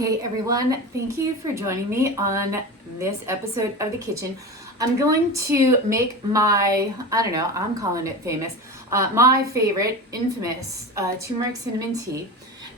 Hey everyone, thank you for joining me on this episode of The Kitchen. I'm going to make my, I'm calling it famous, my favorite, infamous turmeric cinnamon tea.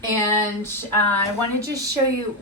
And I want to just show you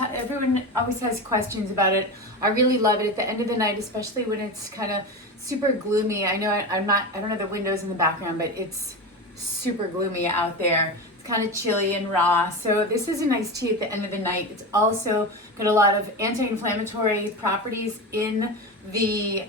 everyone always has questions about it. I really love it at the end of the night, especially when it's kind of super gloomy. I know I don't have the windows in the background, but it's super gloomy out there. Kind of chilly and raw. So this is a nice tea at the end of the night. It's also got a lot of anti-inflammatory properties in the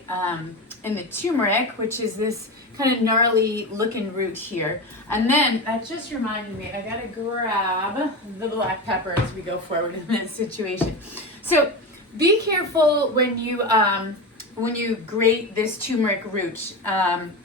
turmeric, which is this kind of gnarly looking root here. And then that just reminded me, I gotta grab the black pepper as we go forward in this situation. So be careful when you grate this turmeric root.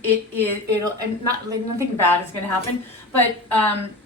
It'll and not like nothing bad is going to happen, but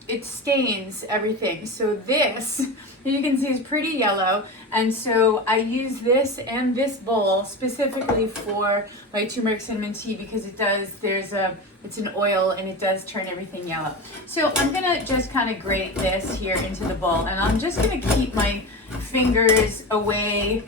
it stains everything. So this, you can see, is pretty yellow, and so I use this and this bowl specifically for my turmeric cinnamon tea because it's an oil and it does turn everything yellow. So I'm gonna just kind of grate this here into the bowl, and I'm just gonna keep my fingers away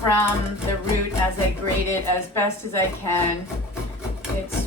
from the root as I grate it as best as I can. It's,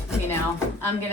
I'm getting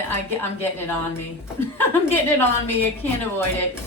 it on me. I'm getting it on me, I can't avoid it.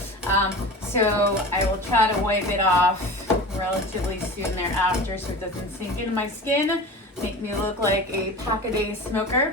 So I will try to wipe it off relatively soon thereafter so it doesn't sink into my skin, make me look like a pack-a-day smoker.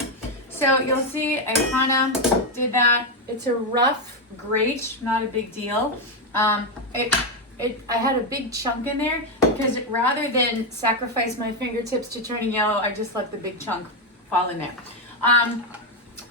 So you'll see I kind of did that. It's a rough grate, not a big deal. I had a big chunk in there because rather than sacrifice my fingertips to turning yellow, I just let the big chunk fall in there. I'm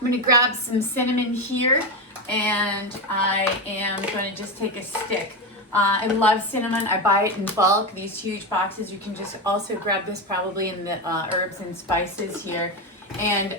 going to grab some cinnamon here, and I am going to just take a stick. I love cinnamon. I buy it in bulk, these huge boxes. You can just also grab this probably in the herbs and spices here. And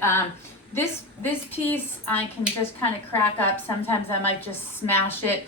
this piece I can just kind of crack up. Sometimes I might just smash it.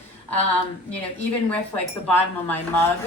Even with like the bottom of my mug,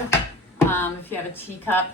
if you have a teacup,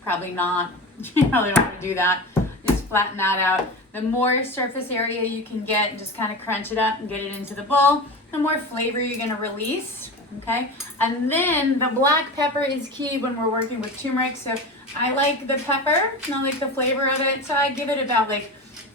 probably not. You probably don't want to do that. Just flatten that out. The more surface area you can get and just kind of crunch it up and get it into the bowl, the more flavor you're going to release. Okay, and then the black pepper is key when we're working with turmeric. So I like the pepper and I like the flavor of it. So I give it about like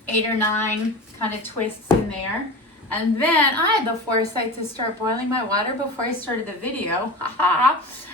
8 or 9 kind of twists in there. And then I had the foresight to start boiling my water before I started the video.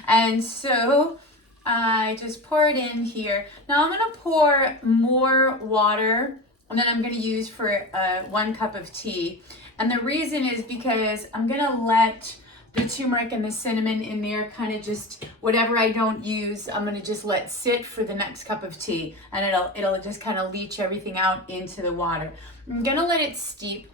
And so I just pour it in here. Now I'm going to pour more water and then I'm going to use for 1 cup of tea. And the reason is because I'm going to let the turmeric and the cinnamon in there kind of just, whatever I don't use, I'm going to just let sit for the next cup of tea. And it'll just kind of leach everything out into the water. I'm going to let it steep.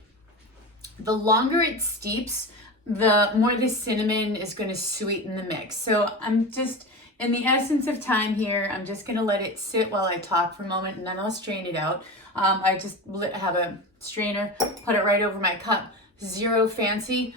The longer it steeps, the more the cinnamon is going to sweeten the mix. So I'm just, in the essence of time here, I'm just going to let it sit while I talk for a moment, and then I'll strain it out. I just have a strainer, put it right over my cup. Zero fancy.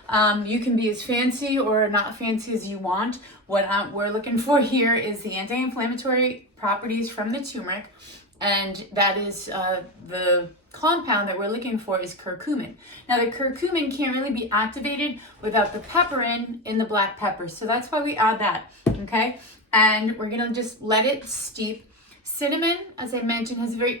You can be as fancy or not fancy as you want. What we're looking for here is the anti-inflammatory properties from the turmeric, and that is the compound that we're looking for is curcumin. Now the curcumin can't really be activated without the pepperin in the black pepper, so that's why we add that, okay? And we're gonna just let it steep. Cinnamon, as I mentioned, has a very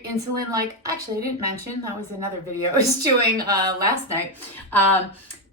insulin-like, actually I didn't mention, that was another video I was doing last night.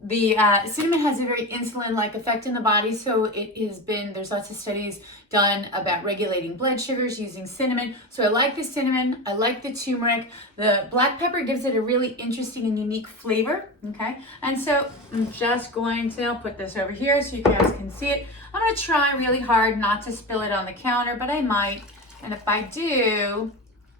The cinnamon has a very insulin-like effect in the body, so there's lots of studies done about regulating blood sugars using cinnamon. So I like the cinnamon, I like the turmeric. The black pepper gives it a really interesting and unique flavor, okay? And so I'm just going to put this over here so you guys can see it. I'm gonna try really hard not to spill it on the counter, but I might. And if I do,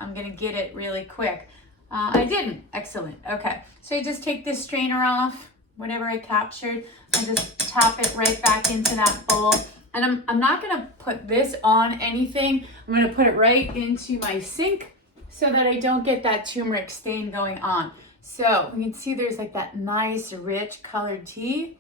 I'm gonna get it really quick. I didn't, excellent, okay. So you just take this strainer off, whatever I captured, and just tap it right back into that bowl. And I'm not gonna put this on anything. I'm gonna put it right into my sink so that I don't get that turmeric stain going on. So you can see there's like that nice rich colored tea.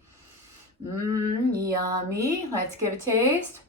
Yummy, let's give it a taste.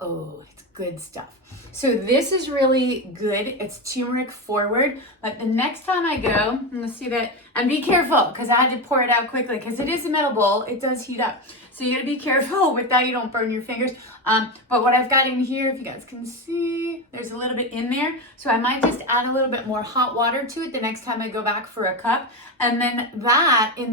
Oh, it's good stuff. So this is really good. It's turmeric forward, but the next time I go, I'm gonna see that, and be careful because I had to pour it out quickly because it is a metal bowl. It does heat up. So you gotta be careful with that. You don't burn your fingers. But what I've got in here, if you guys can see, there's a little bit in there. So I might just add a little bit more hot water to it the next time I go back for a cup. And then that in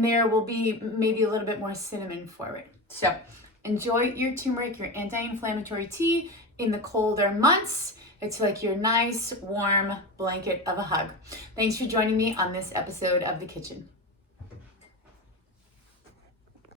there will be maybe a little bit more cinnamon forward. So enjoy your turmeric, your anti-inflammatory tea in the colder months. It's like your nice, warm blanket of a hug. Thanks for joining me on this episode of The Kitchen.